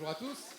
Bonjour à tous.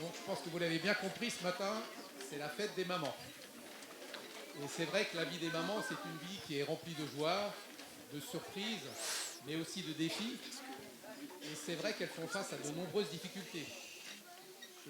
Donc je pense que vous l'avez bien compris ce matin, c'est la fête des mamans. Et c'est vrai que la vie des mamans, c'est une vie qui est remplie de joie, de surprises, mais aussi de défis. Et c'est vrai qu'elles font face à de nombreuses difficultés.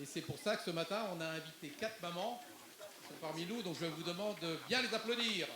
Et c'est pour ça que ce matin, on a invité 4 mamans qui sont parmi nous, donc je vous demande de bien les applaudir.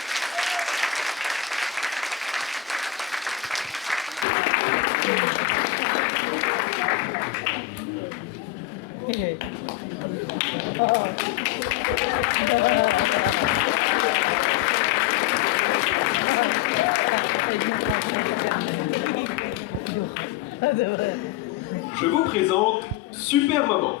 Je vous présente Super Maman.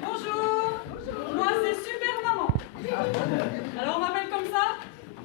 Bonjour, moi c'est Super Maman. Alors on m'appelle comme ça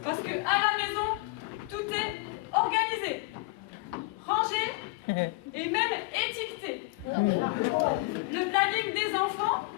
parce que à la maison, tout est organisé, rangé et même étiqueté. Le planning des enfants,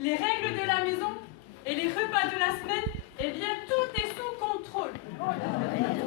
les règles de la maison et les repas de la semaine, eh bien tout est sous contrôle.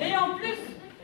Et en plus,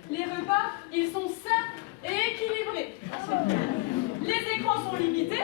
les repas, ils sont sains et équilibrés. Les écrans sont limités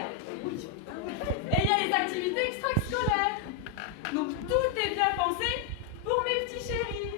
et il y a les activités extrascolaires. Donc tout est bien pensé pour mes petits chéris.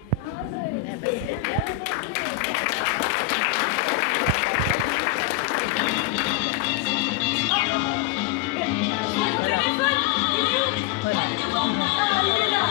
Mon téléphone, il est où? Ah, il est là.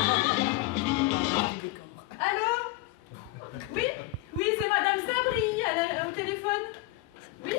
Allô? Oui? Oui, c'est Madame Sabri au téléphone. Oui?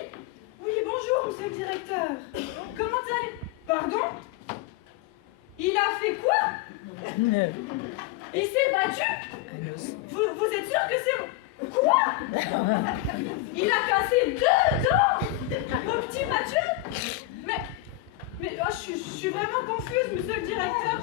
Oui, bonjour, monsieur le directeur. Comment allez... Pardon? Il a fait quoi? Il s'est battu? Vous êtes sûr que c'est... Quoi? Il a cassé 2 dents au petit Mathieu? Mais oh, je suis vraiment confuse, monsieur le directeur.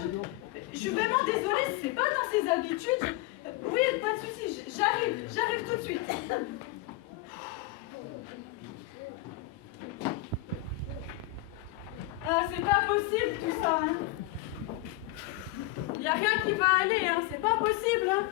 Je suis vraiment désolée, c'est pas dans ses habitudes. Oui, pas de souci, j'arrive tout de suite. Ah, c'est pas possible tout ça, hein. Y a rien qui va aller, hein, c'est pas possible, hein.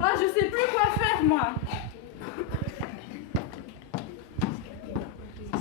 Ah, je sais plus quoi faire, moi.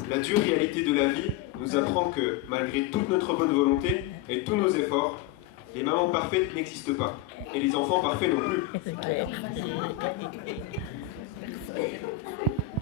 La dure réalité de la vie nous apprend que, malgré toute notre bonne volonté et tous nos efforts, les mamans parfaites n'existent pas. Et les enfants parfaits non plus.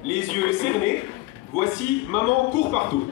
Les yeux cernés, voici Maman court partout.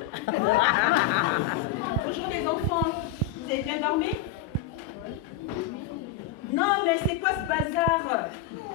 Bonjour les enfants, vous avez bien dormi? Non mais c'est quoi ce bazar?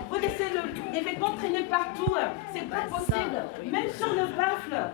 Vous laissez les vêtements traîner partout, c'est pas possible, même sur le baffle.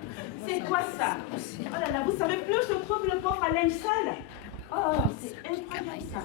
C'est quoi ça? Oh là là, vous savez plus où se trouve le pauvre à linge sale? Oh, c'est incroyable ça.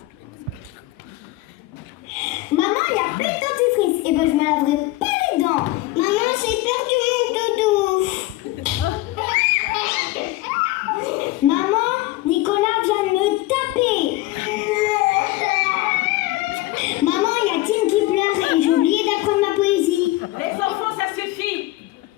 Maman, il y a plus de dentifrice. Et ben je me laverai pas les dents. Maman, j'ai perdu mon doudou. Maman, Nicolas vient de me taper. Maman, il y a Tim qui pleure et j'ai oublié d'apprendre ma poésie. Les enfants, ça suffit.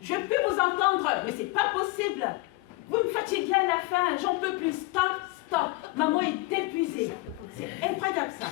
Je peux vous entendre, mais c'est pas possible. Vous me fatiguez à la fin, j'en peux plus. Stop, stop. Maman est épuisée. C'est incroyable ça.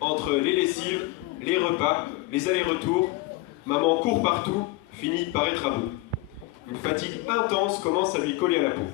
Entre les lessives, les repas, les allers-retours, Maman court partout, finit par être à bout. Une fatigue intense commence à lui coller à la peau.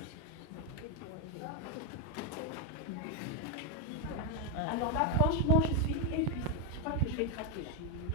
Alors là, franchement, je suis épuisée. Je crois que je vais craquer là.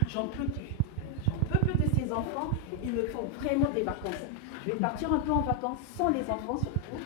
J'en peux plus. J'en peux plus de ces enfants. Il me faut vraiment des vacances. Je vais partir un peu en vacances sans les enfants surtout.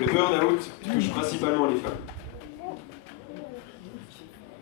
Le burn-out touche principalement les femmes.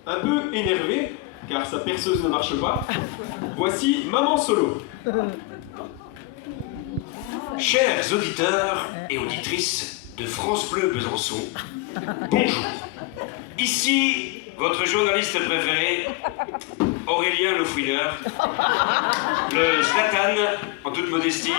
Un peu énervé, car sa perceuse ne marche pas, voici Maman Solo. Chers auditeurs et auditrices de France Bleu Besançon, bonjour. Ici, votre journaliste préféré, Aurélien Le Fouineur, le Zlatan, en toute modestie,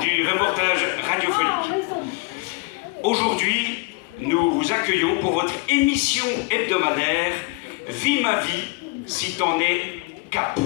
du reportage radiophonique. Aujourd'hui, nous vous accueillons pour votre émission hebdomadaire Vie ma vie, si t'en es cap.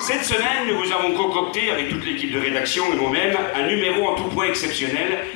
Cette semaine, nous vous avons concocté, avec toute l'équipe de rédaction et moi-même, un numéro en tout point exceptionnel.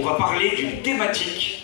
on va parler d'une thématique,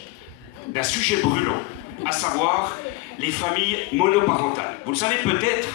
d'un sujet brûlant, à savoir les familles monoparentales. Vous le savez peut-être,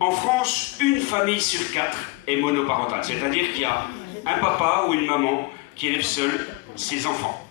en France, une famille sur 4 est monoparentale, c'est-à-dire qu'il y a un papa ou une maman qui élève seul ses enfants.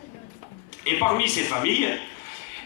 Et parmi ces familles,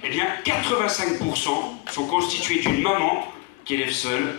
eh bien, 85% sont constituées d'une maman qui élève seule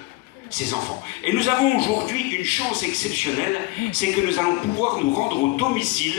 ses enfants. Et nous avons aujourd'hui une chance exceptionnelle, c'est que nous allons pouvoir nous rendre au domicile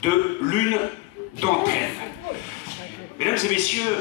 de l'une d'entre elles. Mesdames et messieurs,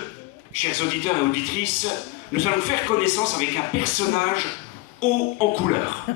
chers auditeurs et auditrices, nous allons faire connaissance avec un personnage haut en couleur.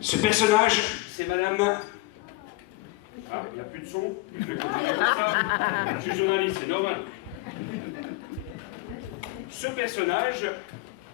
Ce personnage, c'est Madame... Ah, il n'y a plus de son. Je vais continuer comme ça. Je suis journaliste, c'est normal. Ce personnage,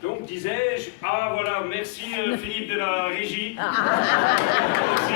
donc, disais-je... Ah, voilà, merci Philippe de la régie. Merci.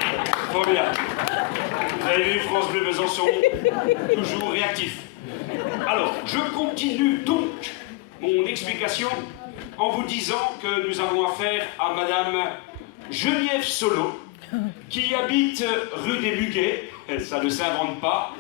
Trop bien. Vous avez vu France Bleu Besançon, toujours réactif. Alors, je continue donc mon explication en vous disant que nous avons affaire à Madame Geneviève Solo, qui habite rue des Muguets, ça ne s'invente pas,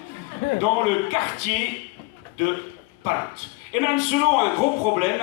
dans le quartier de Palante. Et Madame Solo a un gros problème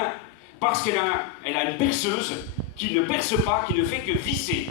parce qu'elle a une perceuse qui ne perce pas, qui ne fait que visser.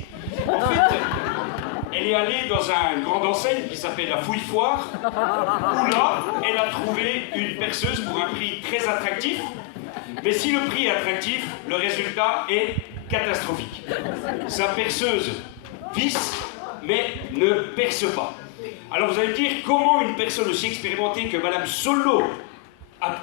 En fait, elle est allée dans un grande enseigne qui s'appelle la Fouille-Foire, où là, elle a trouvé une perceuse pour un prix très attractif. Mais si le prix est attractif, le résultat est catastrophique. Sa perceuse visse, mais ne perce pas. Alors vous allez me dire, comment une personne aussi expérimentée que Madame Solo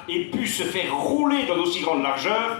ait pu se faire rouler dans d'aussi grande largeur?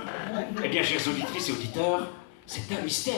Eh bien, chères auditrices et auditeurs, c'est un mystère.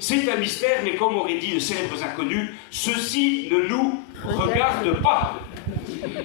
C'est un mystère, mais comme auraient dit de célèbres inconnus, ceci ne nous regarde pas.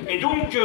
Et donc,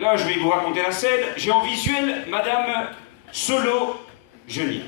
là, je vais vous raconter la scène. J'ai en visuel Madame Solo Genier.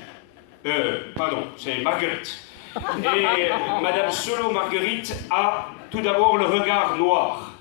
Pardon, c'est Marguerite. Et Madame Solo Marguerite a tout d'abord le regard noir.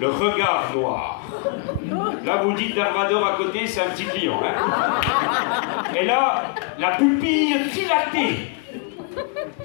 Le regard noir. Là, vous dites Darvador à côté, c'est un petit client. Hein. Et là, la pupille dilatée.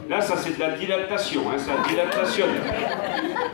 Là, ça, c'est de la dilatation, hein, ça dilatation.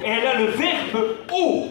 Et elle a le verbe haut.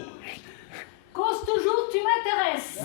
Cause toujours, tu m'intéresses.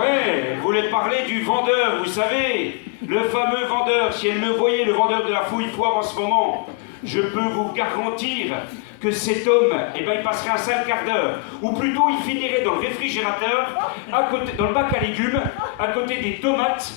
Ouais, vous voulez parler du vendeur, vous savez, le fameux vendeur. Si elle le voyait, le vendeur de la Fouille-Foire en ce moment, je peux vous garantir que cet homme, eh ben, il passerait un sale quart d'heure. Ou plutôt, il finirait dans le réfrigérateur, à côté, dans le bac à légumes, à côté des tomates,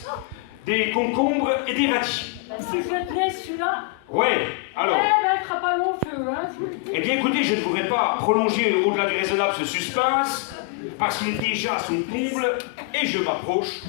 des concombres et des radis. Si je te laisse celui-là... Ouais, alors... Eh ben, il fera pas long feu, hein. Eh bien, écoutez, je ne voudrais pas prolonger au-delà du raisonnable ce suspense, parce qu'il est déjà à son comble, et je m'approche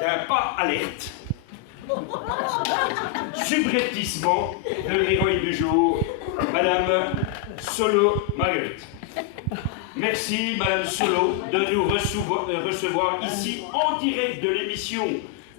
d'un pas alerte. Subrepticement de l'héroïne du jour, Madame Solo Marguerite. Merci, Madame Solo, de nous recevoir ici en direct de l'émission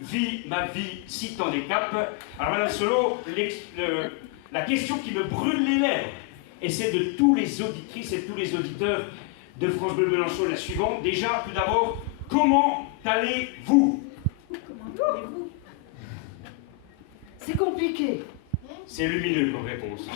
Vie, ma vie, si tant des caps. Alors, Madame Solo, la question qui me brûle les lèvres, et c'est de tous les auditrices et tous les auditeurs de France Bleu Besançon, la suivante. Déjà, tout d'abord, comment allez-vous? C'est compliqué. C'est lumineux comme réponse.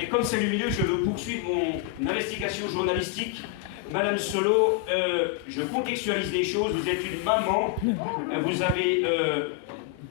Et comme c'est lumineux, je veux poursuivre mon investigation journalistique. Madame Solo, je contextualise les choses. Vous êtes une maman. Vous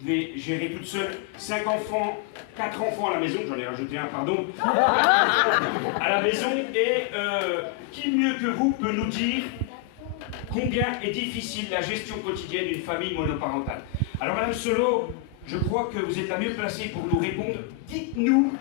devez gérer toute seule 5 enfants, 4 enfants à la maison. J'en ai rajouté un, pardon. À la maison. Et qui mieux que vous peut nous dire combien est difficile la gestion quotidienne d'une famille monoparentale? Alors, Madame Solo, je crois que vous êtes la mieux placée pour nous répondre. Dites-nous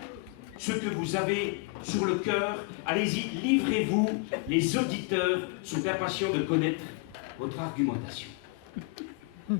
ce que vous avez sur le cœur. Allez-y, livrez-vous. Les auditeurs sont impatients de connaître votre argumentation.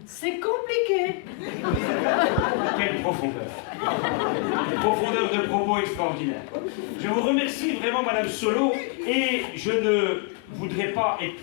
C'est compliqué. Quelle profondeur. Profondeur de propos extraordinaire. Je vous remercie vraiment, Madame Solo, et je ne voudrais pas être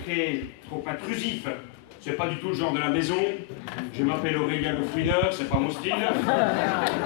trop intrusif. C'est pas du tout le genre de la maison. Je m'appelle Aurélien Le Fouineur, c'est pas mon style.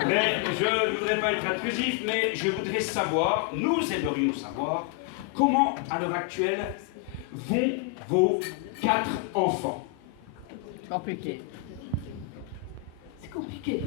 Mais je ne voudrais pas être intrusif, mais je voudrais savoir, nous aimerions savoir, comment, à l'heure actuelle, vont vos 4 enfants? Compliqué. C'est compliqué. compliqué.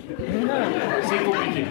C'est compliqué.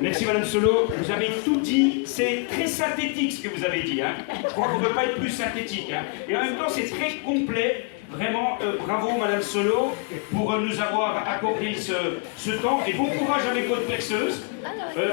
Merci Madame Solo, vous avez tout dit, c'est très synthétique ce que vous avez dit. Hein. Je crois qu'on ne peut pas être plus synthétique. Hein. Et en même temps, c'est très complet. Vraiment, bravo Madame Solo pour nous avoir accordé ce temps. Et bon courage avec votre perceuse.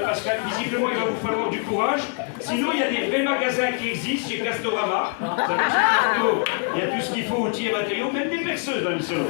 Parce que visiblement, il va vous falloir du courage. Sinon, il y a des vrais magasins qui existent chez Castorama. Vous savez, chez Castor, il y a tout ce qu'il faut, outils et matériaux, même des perceuses, Madame Solo.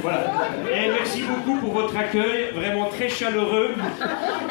Voilà. Et merci beaucoup pour votre accueil, vraiment très chaleureux.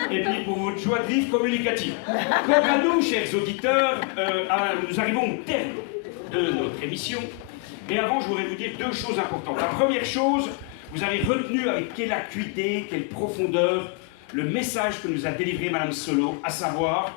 Et puis pour votre joie de vivre communicative. Quant à nous, chers auditeurs, nous arrivons au terme de notre émission. Mais avant, je voudrais vous dire deux choses importantes. La première chose, vous avez retenu avec quelle acuité, quelle profondeur le message que nous a délivré Madame Solo, à savoir,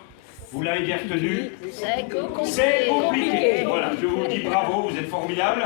vous l'avez bien retenu, c'est compliqué. Voilà, je vous dis bravo, vous êtes formidables.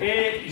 Et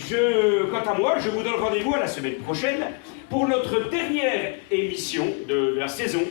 quant à moi, je vous donne rendez-vous à la semaine prochaine pour notre dernière émission de la saison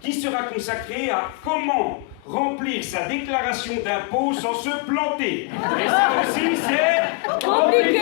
qui sera consacrée à comment remplir sa déclaration d'impôt sans se planter. Et ça aussi, c'est compliqué.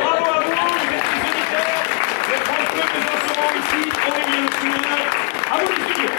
Bravo à vous, les auditeurs. Les France Bleu Besançon ici, Aurélien Le Fouineur. À vous, les studios.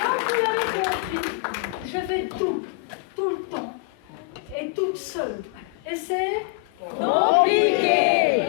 Comme vous l'avez compris, je fais tout le temps, et toute seule. Et c'est compliqué.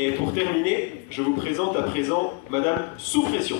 Et pour terminer, je vous présente à présent Madame Sous Pression.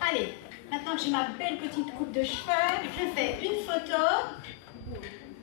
Allez, maintenant que j'ai ma belle petite coupe de cheveux, je fais une photo.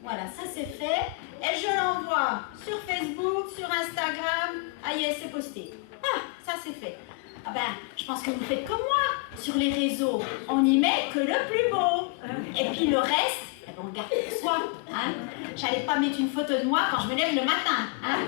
Voilà, ça c'est fait. Et je l'envoie sur Facebook, sur Instagram. Ah yes, c'est posté. Ah, ça c'est fait. Ah ben, je pense que vous faites comme moi. Sur les réseaux, on n'y met que le plus beau. Et puis le reste, on le garde pour soi. Hein. J'allais pas mettre une photo de moi quand je me lève le matin. Hein.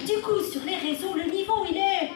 Du coup, sur les réseaux, le niveau, il est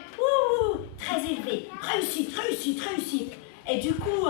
très élevé. Réussite, réussite, réussite. Et du coup,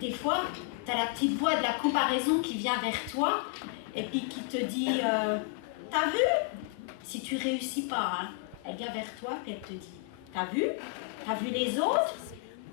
des fois, t'as la petite voix de la comparaison qui vient vers toi et puis qui te dit t'as vu? Si tu réussis pas, hein, elle vient vers toi et elle te dit t'as vu? T'as vu les autres?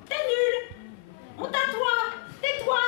T'es nul! Honte à toi! Tais-toi!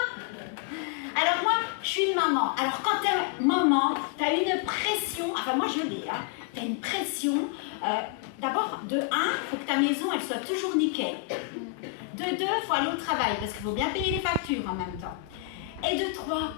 Alors moi, je suis une maman. Alors quand t'es maman, t'as une pression, enfin moi je l'ai, hein, t'as une pression. D'abord, de 1, faut que ta maison, elle soit toujours nickel. De 2, faut aller au travail, parce qu'il faut bien payer les factures en même temps. Et de 3,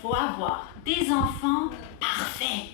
faut avoir des enfants parfaits.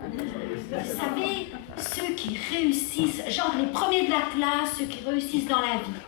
Vous savez, ceux qui réussissent, genre les premiers de la classe, ceux qui réussissent dans la vie.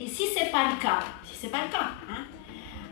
Et si c'est pas le cas, hein,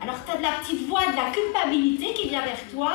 alors tu as de la petite voix de la culpabilité qui vient vers toi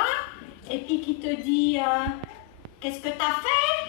et puis qui te dit qu'est-ce que tu as fait?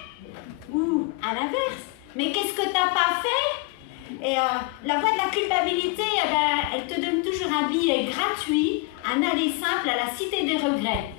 Ou à l'inverse, mais qu'est-ce que tu n'as pas fait? Et la voix de la culpabilité, eh ben, elle te donne toujours un billet gratuit, un aller simple à la Cité des Regrets.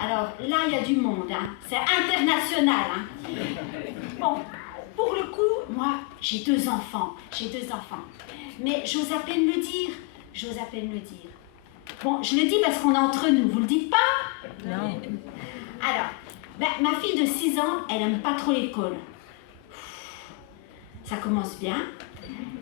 Alors là, il y a du monde, hein. C'est international. Hein. Bon, pour le coup, moi, j'ai deux enfants. Mais j'ose à peine le dire. Bon, je le dis parce qu'on est entre nous, vous le dites pas? Non. Alors, ben, ma fille de 6 ans, elle aime pas trop l'école. Ça commence bien.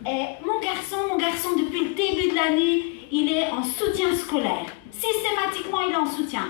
Et mon garçon, depuis le début de l'année, il est en soutien scolaire. Systématiquement, il est en soutien.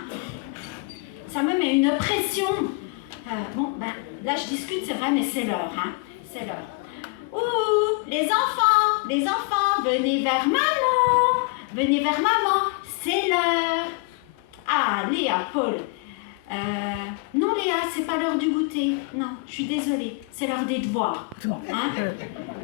Ça me met une pression. Bon, ben, là, je discute, c'est vrai, mais c'est l'heure, hein. C'est l'heure. Ouh, les enfants, venez vers maman, c'est l'heure. Ah, Léa, Paul. Non, Léa, c'est pas l'heure du goûter. Non, je suis désolée, c'est l'heure des devoirs. Hein?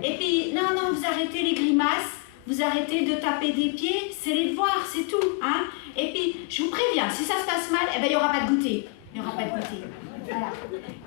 Et puis, non, vous arrêtez les grimaces, vous arrêtez de taper des pieds, c'est les devoirs, c'est tout. Hein? Et puis, je vous préviens, si ça se passe mal, eh ben, il n'y aura pas de goûter. Voilà.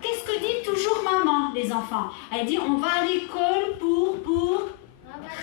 Qu'est-ce que dit toujours maman, les enfants? Elle dit, on va à l'école pour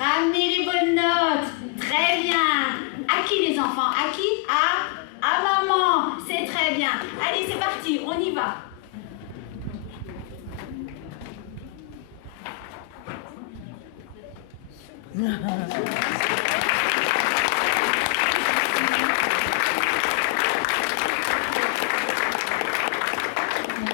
ramener les bonnes notes. Très bien. À qui les enfants? À qui? À maman. C'est très bien. Allez, c'est parti, on y va.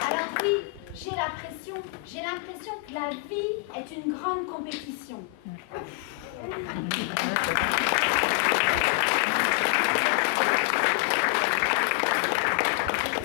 Alors oui, j'ai l'impression que la vie est une grande compétition.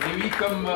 Et oui, comme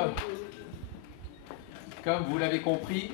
vous l'avez compris,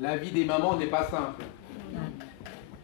la vie des mamans n'est pas simple.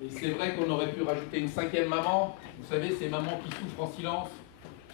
Et c'est vrai qu'on aurait pu rajouter une 5e maman. Vous savez, ces mamans qui souffrent en silence,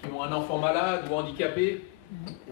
qui ont un enfant malade ou handicapé,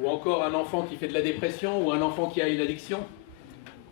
ou encore un enfant qui fait de la dépression, ou un enfant qui a une addiction.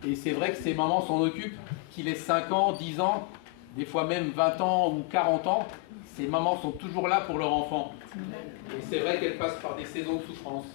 Et c'est vrai que ces mamans s'en occupent, qu'il ait 5 ans, 10 ans, des fois même 20 ans ou 40 ans, ces mamans sont toujours là pour leur enfant. Et c'est vrai qu'elles passent par des saisons de souffrance.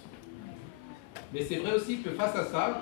Mais c'est vrai aussi que face à ça,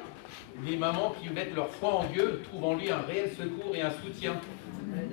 les mamans qui mettent leur foi en Dieu trouvent en lui un réel secours et un soutien.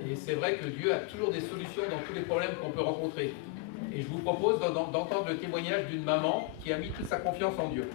Et c'est vrai que Dieu a toujours des solutions dans tous les problèmes qu'on peut rencontrer. Et je vous propose d'entendre le témoignage d'une maman qui a mis toute sa confiance en Dieu.